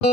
ขึ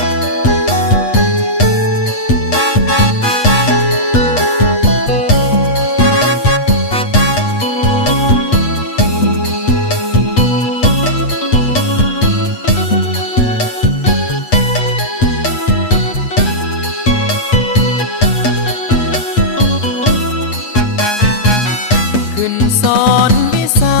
้นสอนวิสา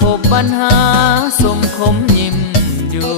พบปัญหาสมคมยิ้มอยู่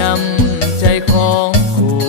นำใจของคู่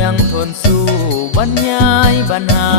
ยังทนสู้บรรยายปัญหา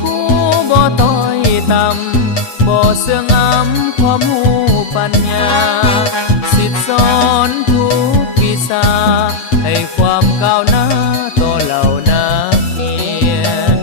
คู่บ่ต้อยต่ำบ่เสื่องอ้ำความหูปัญญาสิทธิสอนทุกวิสาให้ความก้าวหน้าต่อเหล่านักเรียน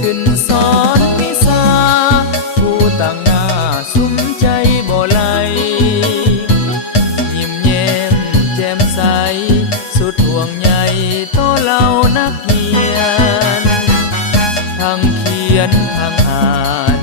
ขึ้นสอนวิสาผู้ตั้งหน้าสุมใจบ่ไหลยิ้มแย้มแจ่มใสสุดห่วงใยต่อเหล่านักเรียนทั้งเขียนทั้งอ่าน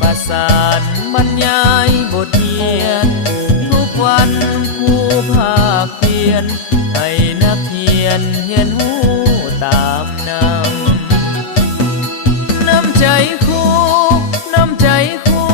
ประสานบรรยายบทเรียนทุกวันผู้ภาคเพียรให้นักเรียนเรียนหูตามน้ำใจครูน้ำใจครู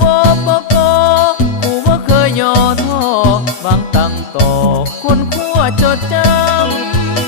วปกครูว่าเคยย่อท้อวางตั้งต่อคนขั้วจดจ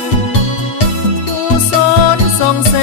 ำครูสอนส่องแส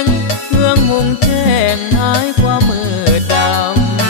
งเพื่องมุ่งแจ้งหายความมืดด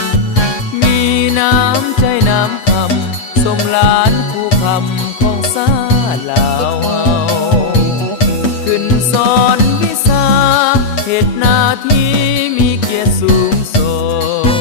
ำมีน้ำใจน้ำคำสมหลานคู่คำของสาลาวเฮาขึ้นสอนวิสาเหตุหน้าที่มีเกียรติสูงส่ง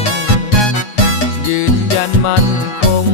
ยืนยันมั่นคง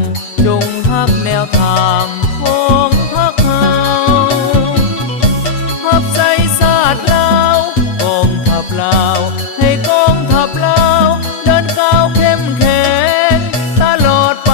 จงฮักแนวทางของพรรคเฮาทับใจศาสตร์ลาวกองทัพลาวให้กองทัพลาวเดินก้าวเข้มแข็งตลอดไป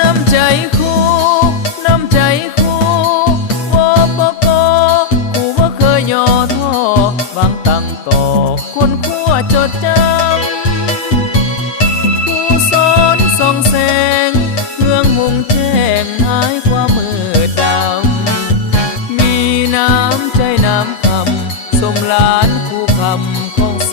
น้ำใจครูน้ำใจครูวปกครูว่าเคยย่อท้อวางตั้งต่อคนขั้วจดจำ